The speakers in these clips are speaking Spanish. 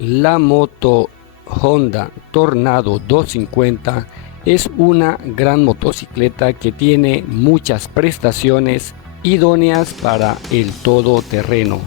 La moto Honda Tornado 250 es una gran motocicleta que tiene muchas prestaciones idóneas para el todoterreno.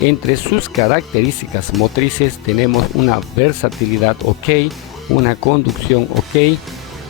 Entre sus características motrices tenemos una versatilidad ok, una conducción ok,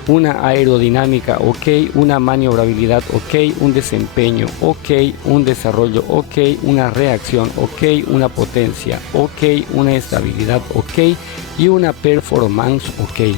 una aerodinámica ok, una maniobrabilidad ok, un desempeño ok, un desarrollo ok, una reacción ok, una potencia ok, una estabilidad ok y una performance ok.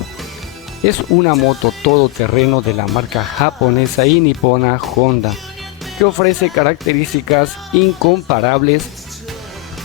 Es una moto todoterreno de la marca japonesa y nipona Honda, que ofrece características incomparables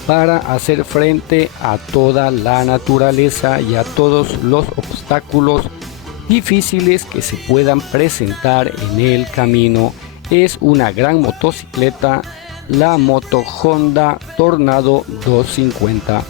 para hacer frente a toda la naturaleza y a todos los obstáculos difíciles que se puedan presentar en el camino. Es una gran motocicleta, la moto Honda Tornado 250.